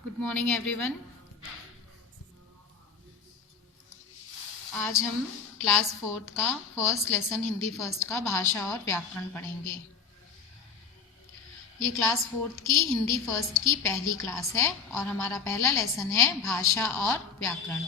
Good morning everyone. आज हम class 4 का फर्स्ट लेसन हिंदी फर्स्ट का भाषा और व्याकरण पढ़ेंगे। ये क्लास 4 की हिंदी फर्स्ट की पहली क्लास है और हमारा पहला लेसन है भाषा और व्याकरण।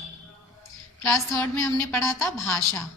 क्लास 3 में हमने पढ़ा था भाषा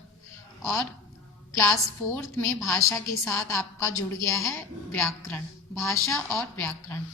और क्लास 4 में भाषा के साथ आपका जुड़ गया है व्याकरण। भाषा और व्याकरण।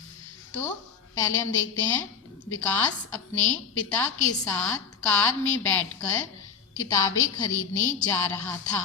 तो पहले हम देखते हैं। विकास अपने पिता के साथ कार में बैठकर किताबें खरीदने जा रहा था।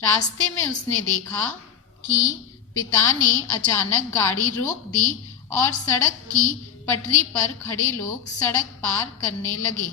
रास्ते में उसने देखा कि पिता ने अचानक गाड़ी रोक दी और सड़क की पटरी पर खड़े लोग सड़क पार करने लगे।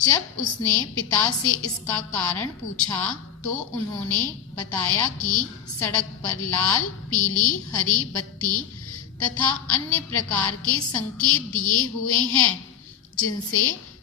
जब उसने पिता से इसका कारण पूछा तो उन्होंने बताया कि सड़क पर लाल, पीली, हरी बत्ती तथा अन्य प्रकार के संकेत दिए हुए हैं, जिनसे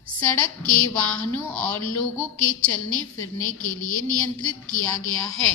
सड़क के वाहनों और लोगों के चलने फिरने के लिए नियंत्रित किया गया है।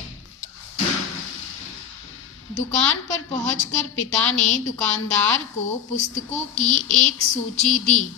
दुकान पर पहुंचकर पिता ने दुकानदार को पुस्तकों की एक सूची दी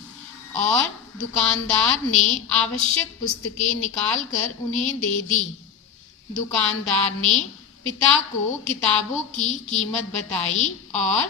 और दुकानदार ने आवश्यक पुस्तकें निकालकर उन्हें दे दी। दुकानदार ने पिता को किताबों की कीमत बताई और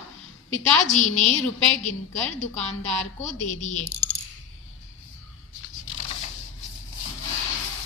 पिताजी ने रुपए गिनकर दुकानदार को दे दिए।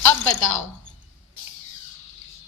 अब बताओ,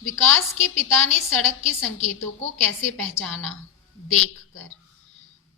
विकास के पिता ने सड़क के संकेतों को कैसे पहचाना? देखकर।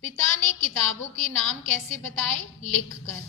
पिता ने किताबों के नाम कैसे बताए? लिखकर।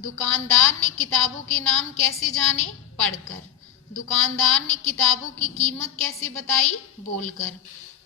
दुकानदार ने किताबों के नाम कैसे जाने? पढ़कर। दुकानदार ने किताबों की कीमत कैसे बताई? बोलकर।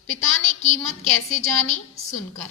पिता ने कीमत कैसे जानी? सुनकर।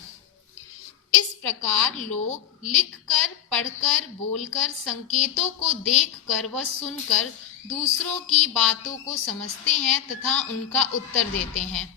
इस प्रकार लोग लिखकर, पढ़कर, बोलकर, संकेतों को देखकर व सुनकर दूसरों की बातों को समझते हैं तथा उनका उत्तर देते हैं।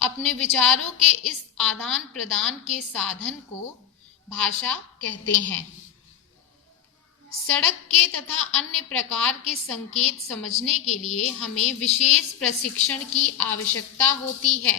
अपने विचारों के इस आदान प्रदान के साधन को भाषा कहते हैं। सड़क के तथा अन्य प्रकार के संकेत समझने के लिए हमें विशेष प्रशिक्षण की आवश्यकता होती है।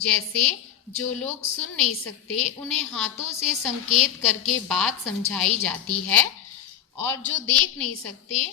जैसे जो लोग सुन नहीं सकते उन्हें हाथों से संकेत करके बात समझाई जाती है और जो देख नहीं सकते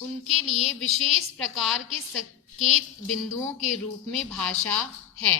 उनके लिए विशेष प्रकार के संकेत बिंदुओं के रूप में भाषा है।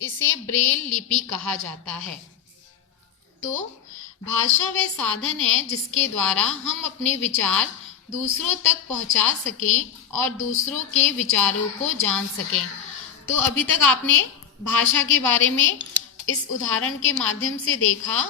इसे ब्रेल लिपि कहा जाता है। तो भाषा वह साधन है जिसके द्वारा हम अपने विचार दूसरों तक पहुंचा सकें और दूसरों के विचारों को जान सकें। तो अभी तक आपने भाषा के बारे में इस उदाहरण के माध्यम से देखा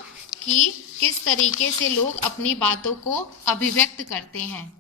कि किस तरीके से लोग अपनी बातों को अभिव्यक्त करते हैं।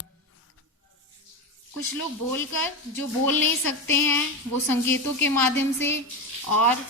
कुछ लोग बोलकर, जो बोल नहीं सकते हैं वो संकेतों के माध्यम से, और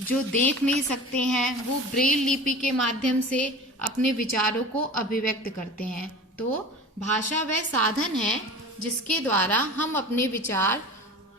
जो देख नहीं सकते हैं वो ब्रेल लिपि के माध्यम से अपने विचारों को अभिव्यक्त करते हैं। तो भाषा वह साधन है जिसके द्वारा हम अपने विचार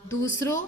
दूसरों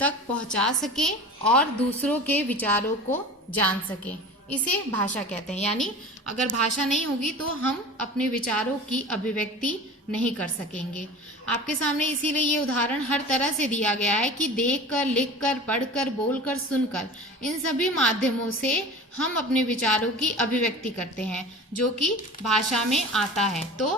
तक पहुंचा सकें और दूसरों के विचारों को जान सकें। इसे भाषा कहते हैं। यानी अगर भाषा नहीं होगी तो हम अपने विचारों की अभिव्यक्ति नहीं कर सकेंगे। आपके सामने इसीलिए ये उदाहरण हर तरह से दिया गया है कि देखकर, लिखकर, पढ़कर, बोलकर, सुनकर, इन सभी माध्यमों से हम अपने विचारों की अभिव्यक्ति करते हैं, जो कि भाषा में आता है। तो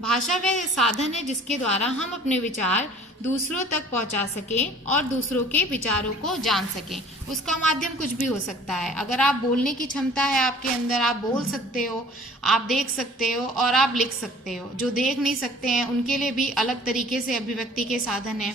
भाषा वह साधन है जिसके द्वारा हम अपने विचार दूसरों तक पहुंचा सकें और दूसरों के विचारों को जान सकें। उसका माध्यम कुछ भी हो सकता है। अगर आप बोलने की क्षमता है आपके अंदर, आप बोल सकते हो, आप देख सकते हो और आप लिख सकते हो। जो देख नहीं सकते हैं उनके लिए भी अलग तरीके से अभिव्यक्ति के साधन है।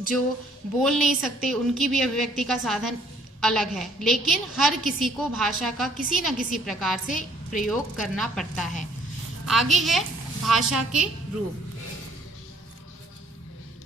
जो बोल नहीं सकते उनकी भी अभिव्यक्ति का साधन अलग है। लेकिन हर किसी को भाषा का किसी न किसी प्रकार से प्रयोग करना पड़ता है। आगे है भाषा के रूप।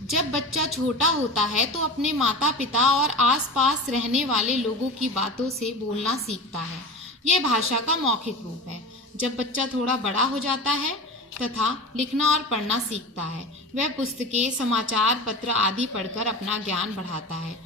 जब बच्चा छोटा होता है तो अपने माता पिता और आसपास रहने वाले लोगों की बातों से बोलना सीखता है। यह भाषा का मौखिक रूप है। जब बच्चा थोड़ा बड़ा हो जाता है तथा लिखना और पढ़ना सीखता है, वह पुस्तकें, समाचार पत्र आदि पढ़कर अपना ज्ञान बढ़ाता है।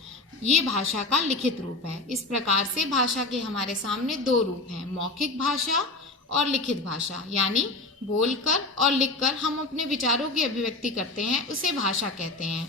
ये भाषा का लिखित रूप है। इस प्रकार से भाषा के हमारे सामने दो रूप हैं, मौखिक भाषा और लिखित भाषा। यानी बोलकर और लिखकर हम अपने विचारों की अभिव्यक्ति करते हैं, उसे भाषा कहते हैं।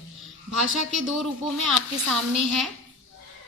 भाषा के दो रूपों में आपके सामने है।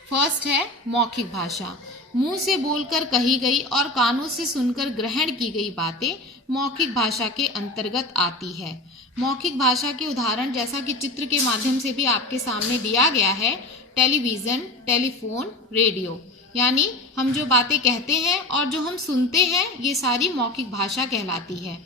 फर्स्ट है मौखिक भाषा। मुंह से बोलकर कही गई और कानों से सुनकर ग्रहण की गई बातें मौखिक भाषा के अंतर्गत आती है। मौखिक भाषा के उदाहरण जैसा कि चित्र के माध्यम से भी आपके सामने दिया गया है, टेलीविज़न, टेलीफोन, रेडियो। यानी हम जो बातें कहते हैं और जो हम सुनते हैं ये सारी मौखिक भाषा कहलाती है।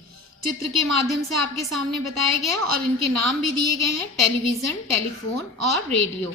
चित्र के माध्यम से आपके सामने बताया गया और इनके नाम भी दिए गए हैं, टेलीविज़न, टेलीफोन और रेडियो।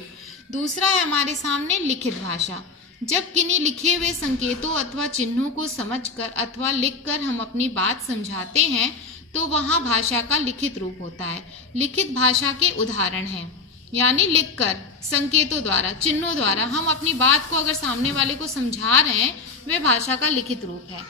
दूसरा है हमारे सामने लिखित भाषा। जब किन्हीं लिखे हुए संकेतों अथवा चिन्हों को समझकर अथवा लिखकर हम अपनी बात समझाते हैं तो वहाँ भाषा का लिखित रूप होता है। लिखित भाषा के उदाहरण हैं, यानी लिखकर संकेतों द्वारा, चिन्हों द्वारा हम अपनी बात को अगर सामने वाले को समझा रहे हैं, वे भाषा का लिखित रूप है।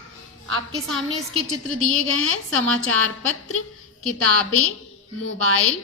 आपके सामने इसके चित्र दिए गए हैं, समाचार पत्र, किताबें, मोबाइल,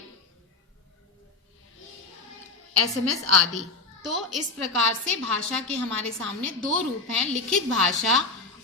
SMS आदि। तो इस प्रकार से भाषा के हमारे सामने दो रूप हैं, लिखित भाषा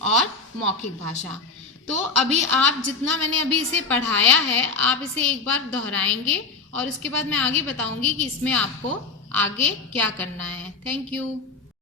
और मौखिक भाषा। तो अभी आप जितना मैंने अभी इसे पढ़ाया है, आप इसे एक बार दोहराएंगे और उसके बाद मैं आगे बताऊंगी कि इसमें आपको आगे क्या करना है। Thank you.